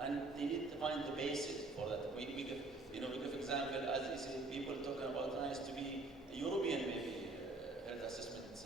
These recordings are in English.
and they need to find the basis for that. We give, we give example, as you see, people talking about rice to be a European maybe health assessment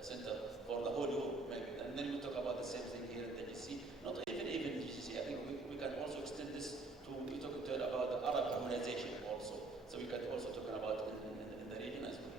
center for the whole Europe maybe, and then we talk about the same thing here in the GCC. Not even GCC. I think we can also extend this to we talk about the Arab harmonization also. So we can also talk about in the region as well.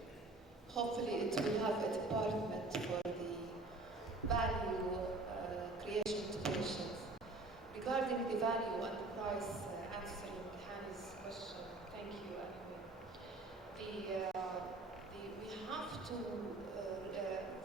Hopefully, it will have a department for the value creation to patients. Regarding the value and the price, answering Hani's question, thank you anyway. We have to,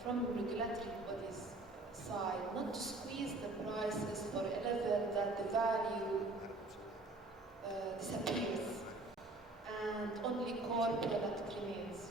from regulatory bodies side, not to squeeze the prices for a level that the value disappears and only core product remains.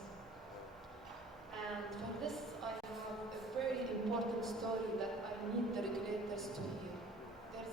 And for this, I have a very important story that I need the regulators to hear.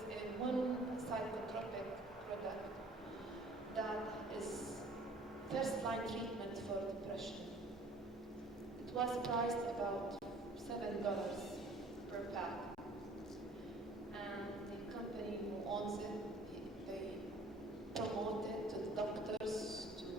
There's one psychotropic product that is first-line treatment for depression. It was priced about $7 per pack. And the company who owns it, they promote it to the doctors, to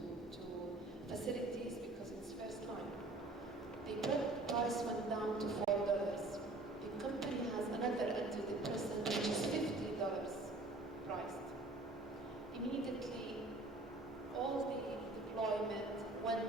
facilities, because it's first line. The price went down to $4. The company has another antidepressant which is $50 priced. Immediately, all the deployment went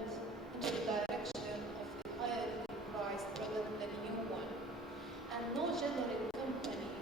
into the direction of the higher priced product, the new one. And no generic company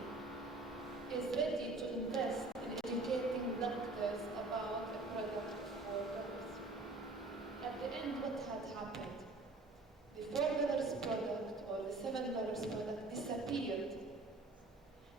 is ready to invest in educating doctors about a product of $4. At the end, what had happened? The $4 product or the $7 product disappeared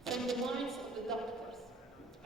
from the minds of the doctors,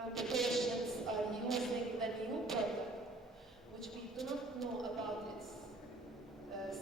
and the patients are using the new product, which we do not know about its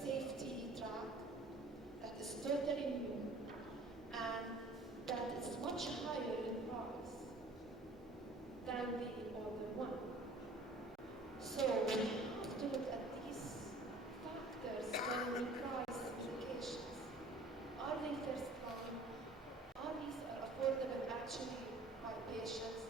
safety track, that is totally new, and that is much higher in price than the other one. So we have to look at these factors when we price medications. Are they first line? Are these affordable actually by patients?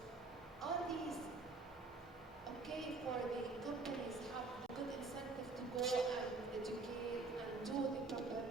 Are these okay for the companies have the good incentive to go and educate and do the proper?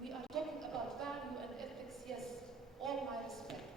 We are talking about value and ethics, yes, all my respect.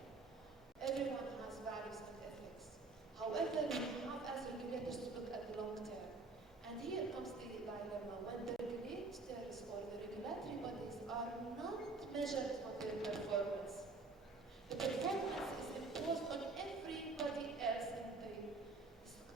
Everyone has values and ethics. However, we have as regulators to look at the long term. And here comes the dilemma. When the regulators or the regulatory bodies are not measured for their performance, the performance is imposed on everybody else and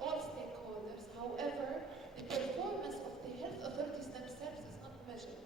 all stakeholders. However, the performance of the health authorities themselves is not measured.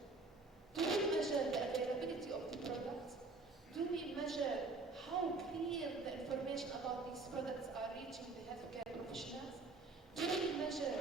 Do we measure the availability of the products? Do we measure how clear the information about these products are reaching the healthcare professionals? Do we measure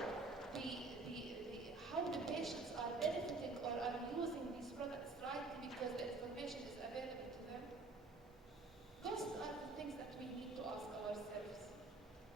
how the patients are benefiting or are using these products rightly because the information is available to them? Those are the things that we need to ask ourselves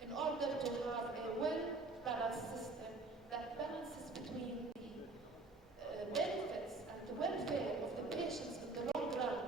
in order to have a well-balanced system that balances between the benefits and the welfare of the patients in the long run,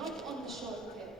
not on the short term.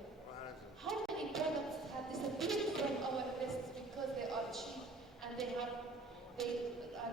How many products have disappeared from our lists because they are cheap and they are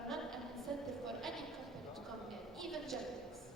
not an incentive for any company to come in, even generics?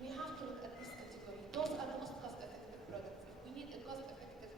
We have to look at this category. Those are the most cost-effective products. If we need a cost-effective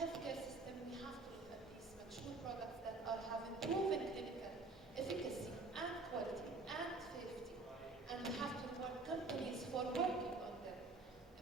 healthcare system, we have to look at these mature products that are having proven clinical efficacy and quality and safety. And we have to reward companies for working on them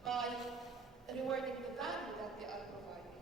by rewarding the value that they are providing.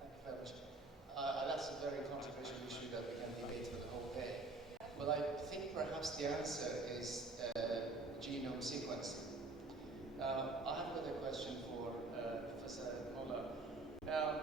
Thank you very much. That's a very controversial issue that we can debate for the whole day. Well, I think perhaps the answer is genome sequencing. I have another question for Professor Molla. Now,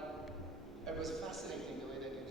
it was fascinating the way that you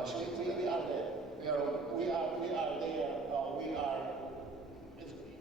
partially. We are there. We are. We are there.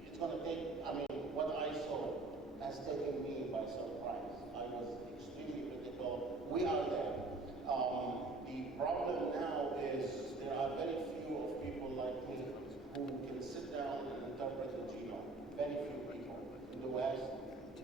It's going to take. I mean, what I saw has taken me by surprise. I was extremely critical. We are there. The problem now is there are very few of people like me who can sit down and interpret the genome. Very few people in the West,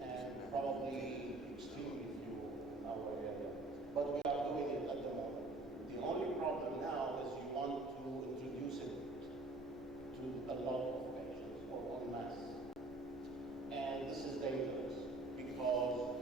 and probably extremely few in our area. But we are doing it at the moment. The only problem now is you want to introduce it to a lot of patients or en masse. And this is dangerous because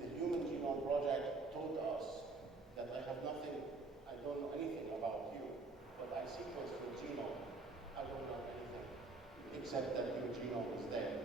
the Human Genome Project taught us that I have nothing, I don't know anything about you, but I sequence your genome. I don't know anything except that your genome is there.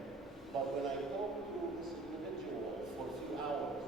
But when I talk to this individual for a few hours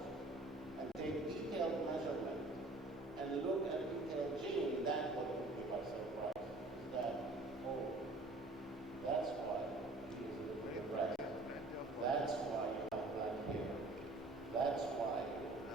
and take detailed measurement and look at detailed gene, that's what took me by surprise. Is that, oh, that's why he is a little depressed. That's why you have black hair. That's why.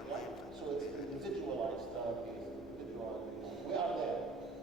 Yeah? So it's individualized therapy. Individualized. We are there.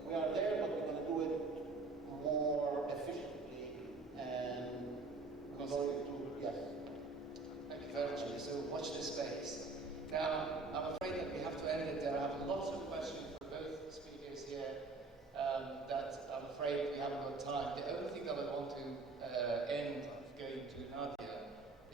We are there, but we're going to do it more efficiently and we're going to, yes. Thank you very much. So watch this space. Now, I'm afraid that we have to end it there. I have lots of questions for both speakers here that I'm afraid we haven't got time. The only thing that I want to end going to Nadia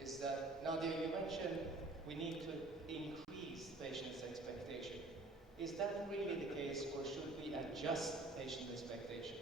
is that, Nadia, you mentioned we need to increase patients' expectation. Is that really the case, or should we adjust patient expectation?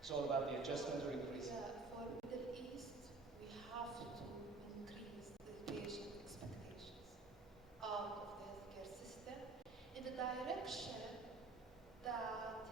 It's all about the adjustment or increase. Yeah, for Middle East, we have to increase the patient expectations out of the healthcare system in the direction that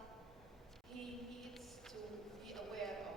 he needs to be aware of.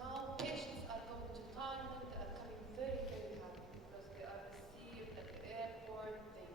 Now, patients are going to Thailand, they are coming very, very happy because they are received at the airport, they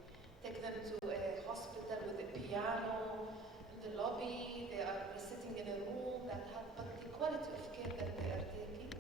take them to a hospital with a piano in the lobby, they are sitting in a room that has, but the quality of care that they are taking,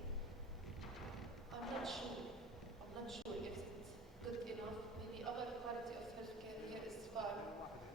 I'm not sure. I'm not sure if it's good enough. Maybe our quality of healthcare here is far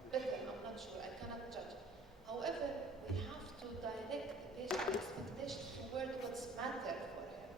better. I'm not sure. I cannot judge. However, we have to direct the patient expectations toward what's matter for him,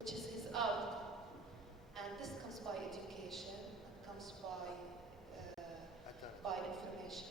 which is his outcome. And this comes by education, and comes by information.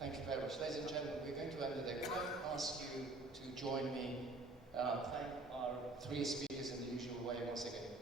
Thank you very much. Ladies and gentlemen, we're going to end it there. Can I ask you to join me, thank our three speakers in the usual way once again.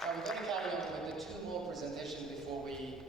Now we're going to carry on with the two more presentations before we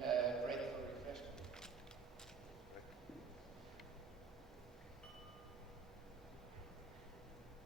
break for refreshment.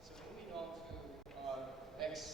So moving on to our next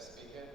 speaker.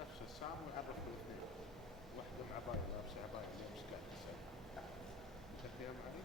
نفس الساعة ويعرفوا الاثنين واحدة بعباية لابسة عباية اليوم مش قاعد تسأل تحية معي.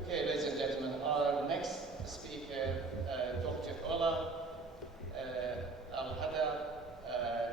Okay, ladies and gentlemen, our next speaker, Dr. Ola Al-Hada,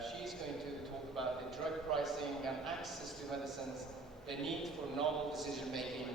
she's going to talk about the drug pricing and access to medicines, the need for novel decision-making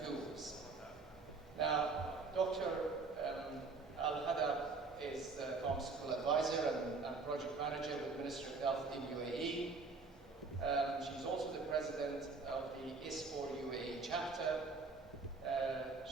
tools. Now, Dr. Al-Hada is a pharmaceutical advisor and project manager with Ministry of Health in UAE. She's also the president of the ISPOR UAE chapter.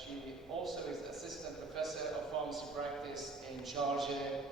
She also is assistant professor of pharmacy practice in Sharjah,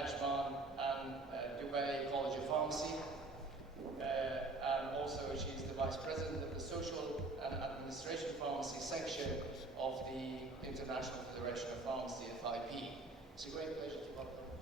Ajman, and Dubai College of Pharmacy. And also she's the vice president of the Social and Administration Pharmacy section of the International Federation of Pharmacy, FIP. It's a great pleasure to welcome her.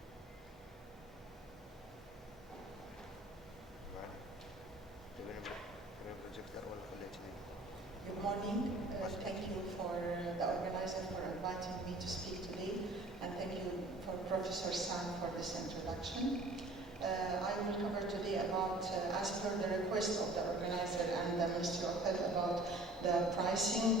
Good morning. Thank you for the organizer for inviting me to speak today, and thank you for Professor Sam for this introduction. I will cover today about, as per the request of the organizer and the Ministry of Health, about the pricing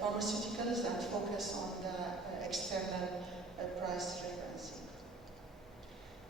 pharmaceuticals and focus on the external price referencing.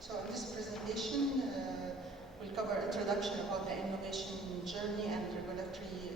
So in this presentation, we'll cover introduction about the innovation journey and regulatory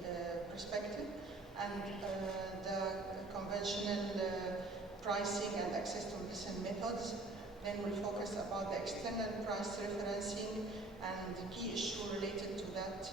perspective, and the conventional pricing and access to medicine methods. Then we'll focus about the external price referencing and the key issue related to that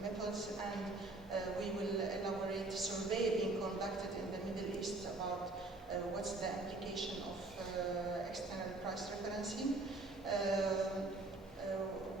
methods, and we will elaborate survey being conducted in the Middle East about what's the implication of external price referencing.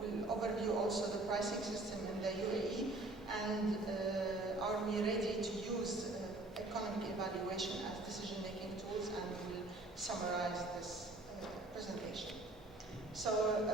We'll overview also the pricing system in the UAE, and are we ready to use economic evaluation as decision-making tools, and we'll summarize this presentation. So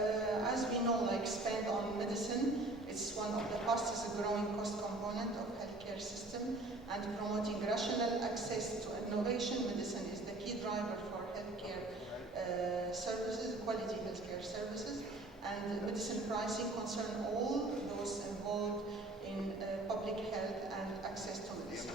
as we know, like spend on medicine, it's one of the fastest growing cost component of healthcare system, and promoting rational access to innovation medicine is the key driver for healthcare services, quality healthcare services, and medicine pricing concern all those involved in public health and access to medicine.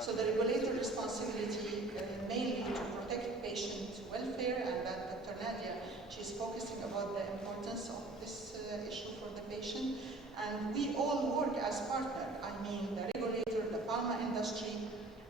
So the regulator responsibility mainly to protect patient welfare, and that Dr. Nadia, she's focusing about the importance of this issue for the patient. And we all work as partner. I mean, the regulator, the pharma industry,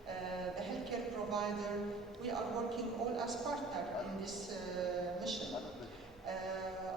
the healthcare provider, we are working all as partner in this mission.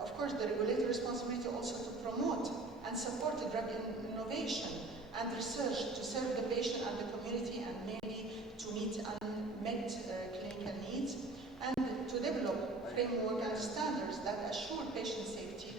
Of course, the regulator responsibility also to promote and support the drug innovation and research to serve the patient and the community, and mainly to meet unmet clinical needs, and to develop framework and standards that assure patient safety,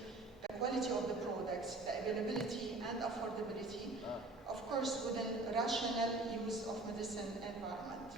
the quality of the products, the availability and affordability, of course within rational use of medicine environment.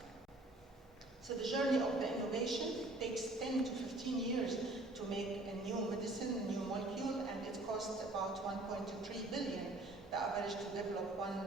So the journey of the innovation takes 10 to 15 years to make a new medicine, a new molecule, and it costs about 1.3 billion, the average to develop one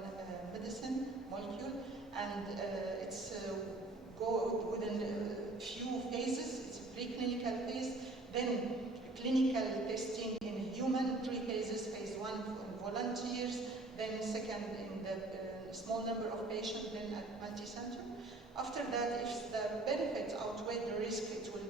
medicine molecule, and it's go within a few phases. It's a preclinical phase, then clinical testing in human, 3 phases, phase 1 in volunteers, then second in the small number of patients, then at multi-center. After that, if the benefits outweigh the risk, it will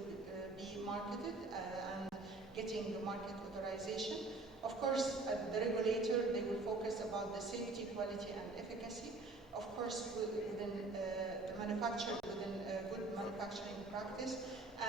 be marketed and getting the market authorization. Of course, the regulator, they will focus about the safety, quality, and efficacy. Of course, within the manufacturer, within good manufacturing practice.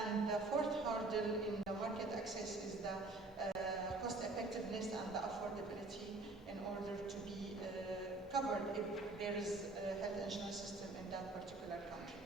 And the fourth hurdle in the market access is the cost effectiveness and the affordability in order to be covered if there is a health insurance system in that particular country.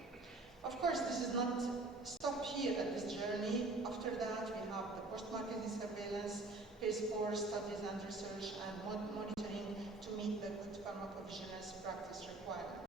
Of course, this is not stopped here at this journey. After that, we have the post-marketing surveillance, phase 4 studies and research, and monitoring to meet the good pharmacovigilance practice requirement.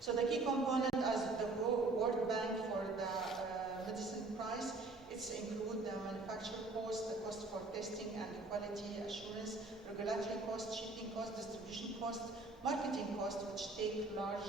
So the key component as the World Bank for the medicine price, it's include the manufacturer cost, the cost for testing and the quality assurance, regulatory cost, shipping cost, distribution cost, marketing cost, which take large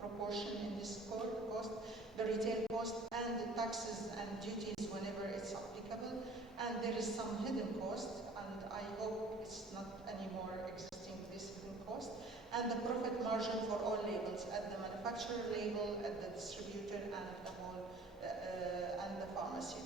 proportion in this cost, the retail cost, and the taxes and duties whenever it's applicable. And there is some hidden cost, and I hope it's not anymore existing, this hidden cost. And the profit margin for all labels, at the manufacturer label, at the distributor, and the whole, and the pharmacy.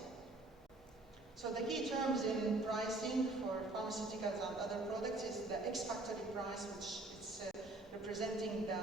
So the key terms in pricing for pharmaceuticals and other products is the ex-factory price, which is representing the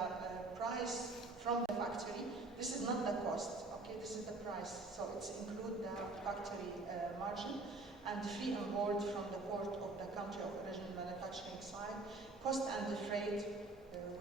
price from the factory. This is not the cost, okay? This is the price. So it's include the factory margin, and free on board from the port of the country of original manufacturing site, cost and the freight,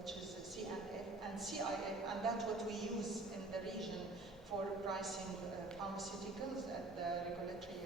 which is C&F, and CIF, and that's what we use in the region for pricing pharmaceuticals at the regulatory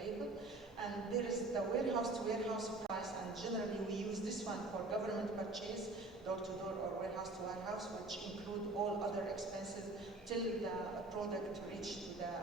label. And there is the warehouse-to-warehouse price, and generally we use this one for government purchase, door-to-door or warehouse-to-warehouse, which include all other expenses till the product reach to the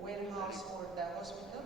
warehouse or the hospital.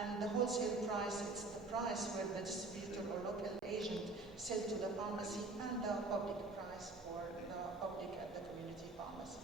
And the wholesale price, it's the price price where the distributor or local agent sell to the pharmacy, and the public price for the public at the community pharmacy.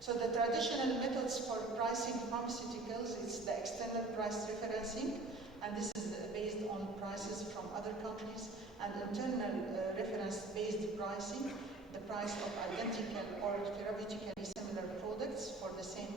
So the traditional methods for pricing pharmaceuticals is the external price referencing, and this is based on prices from other countries, and internal reference-based pricing, the price of identical or therapeutically similar products for the same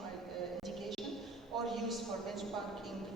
indication or used for benchmarking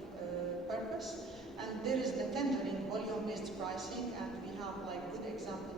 purpose. And there is the tendering volume-based pricing, and we have like good example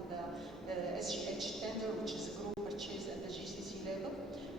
the SGH tender, which is a group purchase at the GCC level.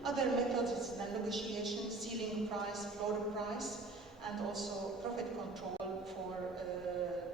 Other methods is the negotiation, ceiling price, floor price, and also profit control for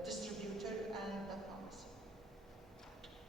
distributor and the pharmacy.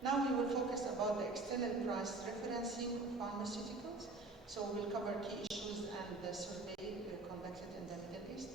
Now we will focus about the external price referencing of pharmaceuticals. So we'll cover key issues and the survey conducted in the Middle East.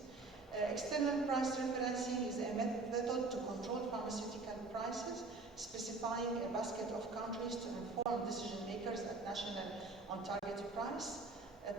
External price referencing is a method to control pharmaceutical prices, specifying a basket of countries to inform decision makers at national on target price,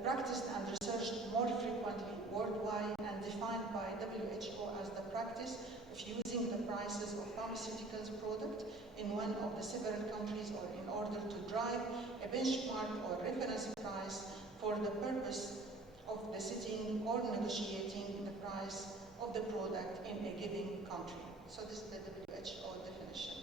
practiced and researched more frequently worldwide and defined by WHO as the practice of using the prices of pharmaceuticals product in one of the several countries or in order to drive a benchmark or reference price for the purpose of the setting or negotiating the price of the product in a given country. So this is the WHO definition.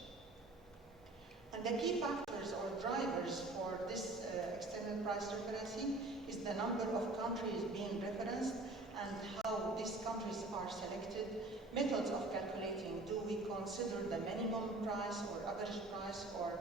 And the key factors or drivers for this external price referencing is the number of countries being referenced and how these countries are selected, methods of calculating, do we consider the minimum price or average price or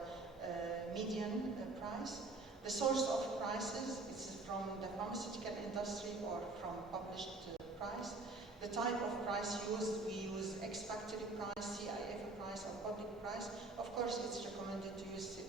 median price, the source of prices, is from the pharmaceutical industry or from published price, the type of price used, we use ex-factory price, CIF price, or public price. Of course, it's recommended to use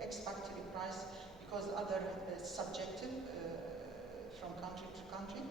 ex-factory price because other subjective from country to country.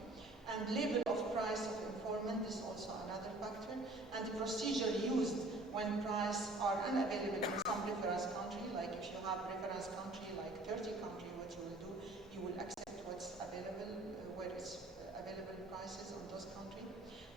And label of price of informant is also another factor. And the procedure used when prices are unavailable in some reference country, like if you have reference country like 30 country, what you will do, you will accept what's available, where it's available prices on those countries.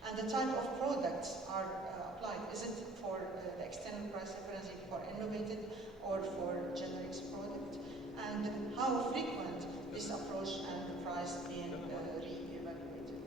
And the type of products are applied. Is it for the external price referencing for innovative or for generics product? And how frequent this approach and the price being re-evaluated.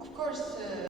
Of course, the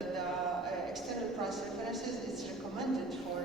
external price references is recommended for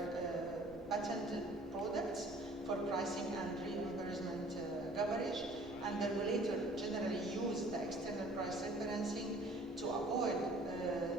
patented products for pricing and reimbursement coverage, and the regulator generally use the external price referencing to avoid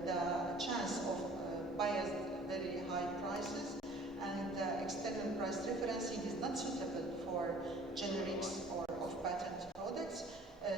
the chance of biased very high prices, and external price referencing is not suitable for generics or off-patent products.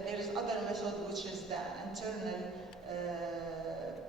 There is other method which is the internal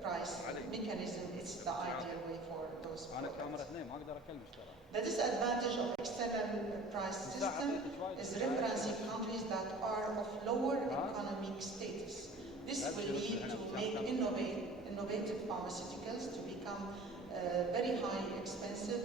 price mechanism. It's the ideal way for those products. The disadvantage of external price system is referencing countries that are of lower economic status. This will lead to make innovative pharmaceuticals to become very high expensive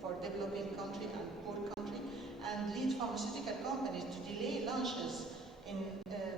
for developing country and poor country, and lead pharmaceutical companies to delay launches in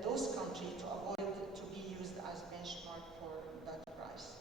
those countries to avoid to be used as benchmark for that price.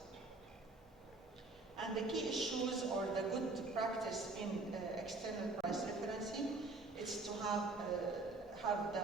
And the key issues or the good practice in external price referencing is to have the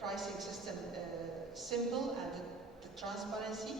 pricing system simple and the transparency,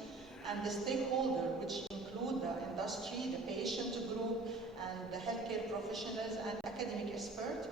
and the stakeholder, which include the industry, the patient group, and the healthcare professionals and academic experts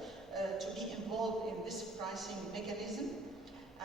to be involved in this pricing mechanism,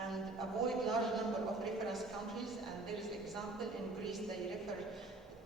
and avoid large number of reference countries. And there is example in Greece, they refer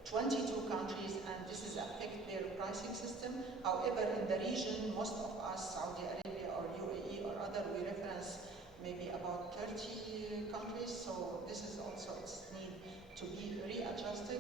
22 countries, and this is affect their pricing system. However, in the region, most of us, Saudi Arabia or UAE or other, we reference maybe about 30 countries, so this is also its need to be readjusted.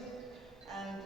And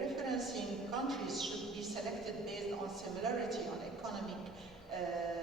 referencing countries should be selected based on similarity on economic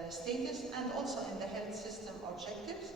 status and also in the health system objectives.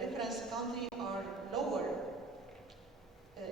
Reference countries are lower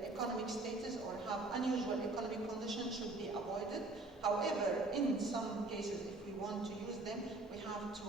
economic status or have unusual economic conditions should be avoided. However, in some cases, if we want to use them, we have to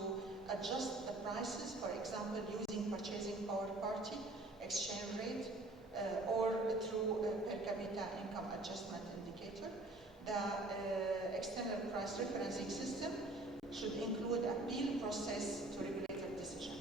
adjust the prices, for example, using purchasing power parity, exchange rate, or through the external price referencing system should include appeal process to regulator decision.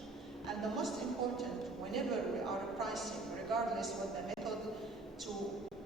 And the most important, whenever we are pricing, regardless what the method,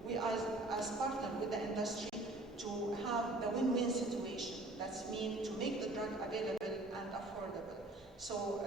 we as partner with the industry to have the win-win situation. That's mean to make the drug available and affordable. So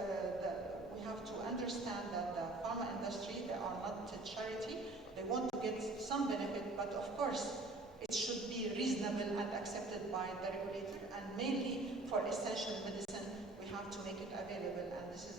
we have to understand that the pharma industry, they are not a charity. They want to get some benefit, but of course, it should be reasonable and accepted by the regulator. And mainly for essential medicine, we have to make it available, and this is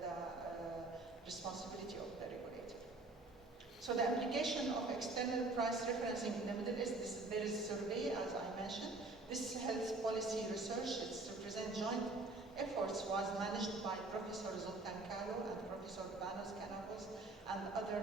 the responsibility of the regulator. So the application of external price referencing in the Middle East, there is a survey, as I mentioned. This health policy research, it's represent joint efforts, was managed by Professor Zoltan Kalo and Professor Panos Kanavos and other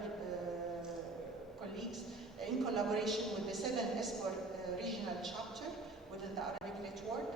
colleagues in collaboration with the 7 ESPOR regional chapter within the Arabic network.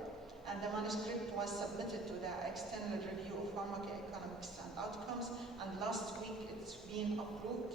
And the manuscript was submitted to the external review of pharmacoeconomics and outcomes. And last week it's been approved,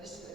this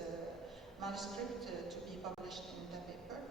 manuscript to be published in the paper.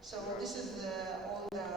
So this is all the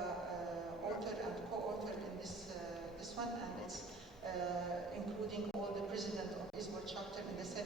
author and co-author in this one, and it's including all the president of ESPOR chapter in the 7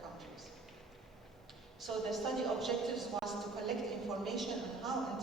countries. So the study objectives was to collect information on how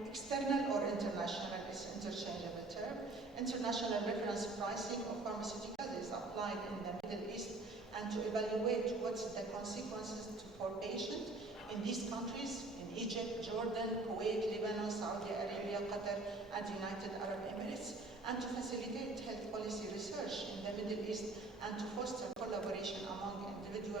external or international is interchangeable term. International reference pricing of pharmaceuticals is applied in the Middle East, and to evaluate what's the consequences for patients in these countries, in Egypt, Jordan, Kuwait, Lebanon, Saudi Arabia, Qatar, and United Arab Emirates, and to facilitate health policy research in the Middle East and to foster collaboration among individual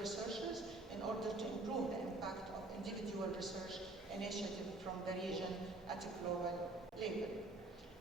researchers in order to improve the impact of individual research initiative from the region at a global level.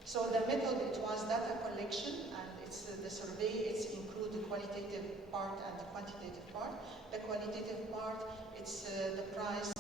So the method, it was data collection, and it's the survey, it's include the qualitative part and the quantitative part. The qualitative part, it's the price,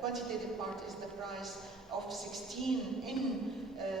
quantitative part is the price of 16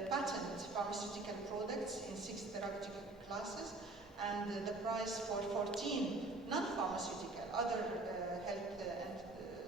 patent pharmaceutical products in 6 therapeutic classes, and the price for 14 non-pharmaceutical, other health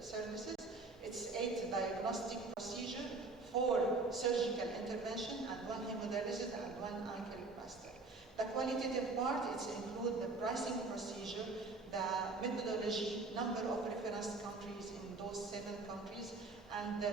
services. It's 8 diagnostic procedure, 4 surgical intervention, and 1 hemodialysis and 1 ankle plaster. The qualitative part, it includes the pricing procedure, the methodology, number of reference countries in those 7 countries, and the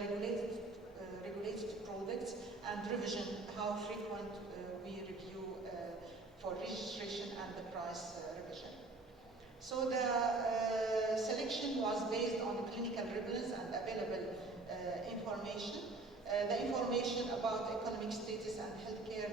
regulated products, and revision, how frequent we review for registration and the price revision. So the selection was based on clinical relevance and available information. The information about economic status and healthcare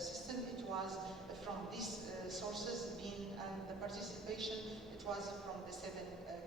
system, it was from these sources and the participation, it was from the 7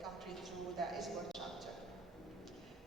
countries through the ESPOR chapter.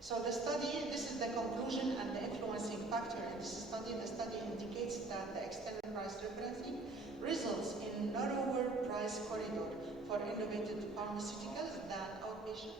So the study, this is the conclusion and the influencing factor in this study. The study indicates that the external price referencing results in narrower price corridor for innovative pharmaceuticals than outpatient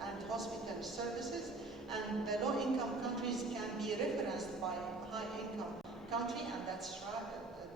and hospital services, and the low-income countries can be referenced by high-income country, and that's right,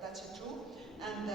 that's true. And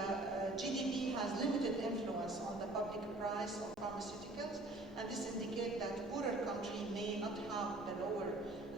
GDP has limited influence on the public price of pharmaceuticals, and this indicates that poorer country may not have the lower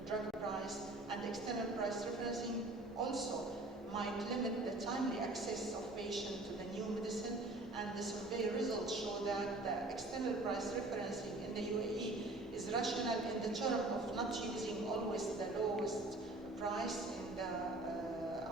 drug price, and external price referencing also might limit the timely access of patients to the new medicine. And the survey results show that the external price referencing in the UAE is rational in the term of not using always the lowest price in the,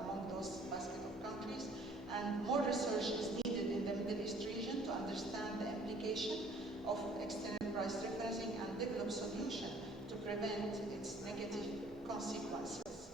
among those basket of countries. And more research is needed in the Middle East region to understand the implication of external price referencing and develop solution to prevent its negative consequences.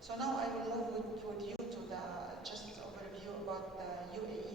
So now I will move with you to the just overview about the UAE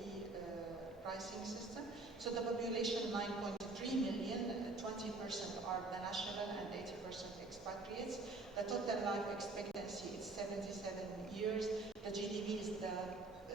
pricing system. So the population 9.3 million, 20% are the national and 80% expatriates. The total life expectancy is 77 years. The GDP is the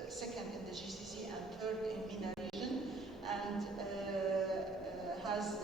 second in the GCC and third in MENA region, and has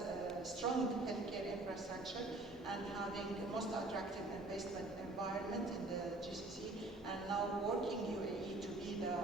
strong healthcare infrastructure and having the most attractive investment environment in the GCC, and now working UAE to be the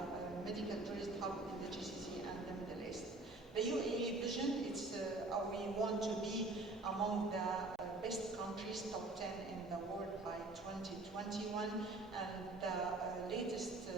medical tourist hub in the GCC and the Middle East. The UAE vision, we want to be among the best countries, top 10 in the world by 2021, and the latest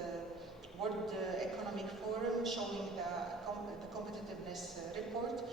World Economic Forum showing the competitiveness report,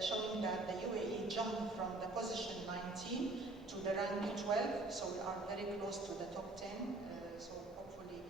showing that the UAE jumped from the position 19 to the rank 12, so we are very close to the top 10, so hopefully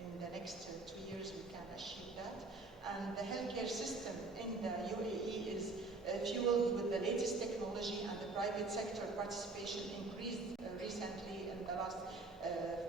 in the next 2 years we can achieve that. And the healthcare system in the UAE is fueled with the latest technology, and the private sector participation increased recently in the last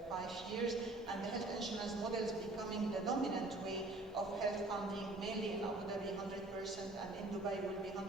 5 years, and the health insurance model is becoming the dominant way of health funding, mainly in Abu Dhabi 100%, and in Dubai will be 100%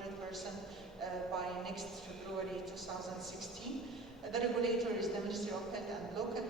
by next February 2016. The regulator is the Ministry of Health and local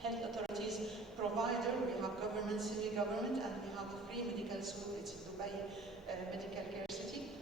health authorities. Provider, we have government, semi-government, and we have a free medical suite, it's Dubai Medical Care City.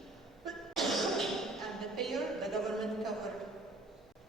And the payer, the government cover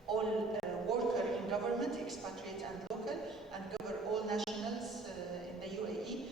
all worker in government, expatriate and local, and cover all nationals in the UAE.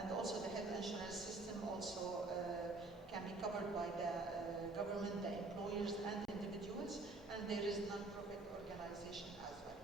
And also the health insurance system also can be covered by the government, the employers and individuals, and there is non-profit organization as well.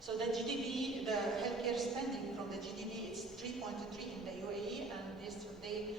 So the GDP, the healthcare spending from the GDP, it's 3.3 in the UAE, and yesterday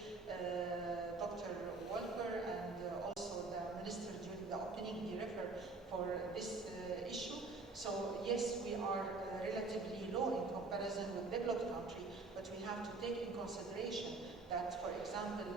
Dr. Walker and also the minister during the opening, he referred for this issue. So yes, we are relatively low in comparison with developed country, but we have to take in consideration that, for example,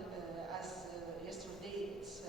as yesterday it's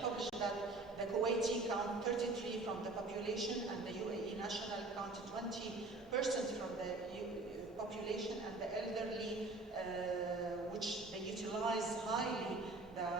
published that the Kuwaiti count 33 from the population, and the UAE national count 20% from the population, and the elderly, which they utilize highly the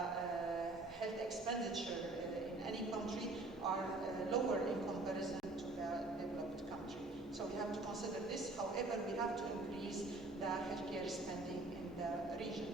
health expenditure in any country, are lower in comparison to the developed country. So we have to consider this. However, we have to increase the healthcare spending in the region.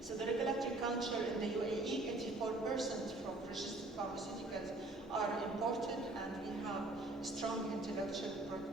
So the regulatory culture in the UAE, 84% from registered pharmaceuticals are imported, and we have strong intellectual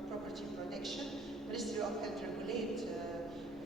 property protection. Ministry of Health regulate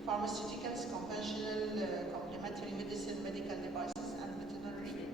pharmaceuticals, conventional, complementary medicine, medical devices, and veterinary.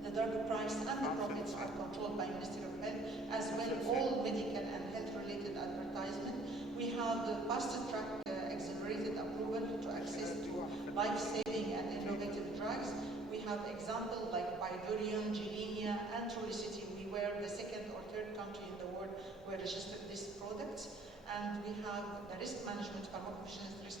The drug price and the profits are controlled by Ministry of Health, as well all medical and health-related advertisement. We have the fast-track accelerated approval to access to life-saving and innovative drugs. We have examples like Bidurion, Gilenya, and Trulicity. We were the second or third country in the world where registered these products. And we have the risk management, pharmacovigilance risk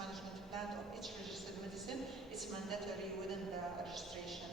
management plan of each registered medicine. It's mandatory within the registration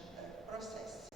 process.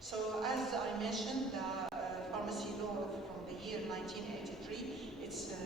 So as I mentioned, the pharmacy law from the year 1983, it's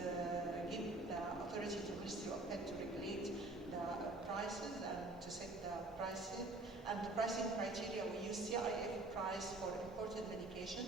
give the authority to Ministry of Health to regulate the prices and to set the prices. And the pricing criteria, we use CIF price for imported medication.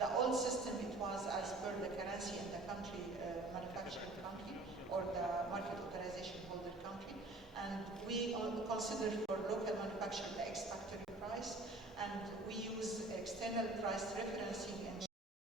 The old system, it was as per the currency in the country, manufacturing country, or the market authorization holder country. And we consider for local manufacturer the ex-factory price, and we use external price referencing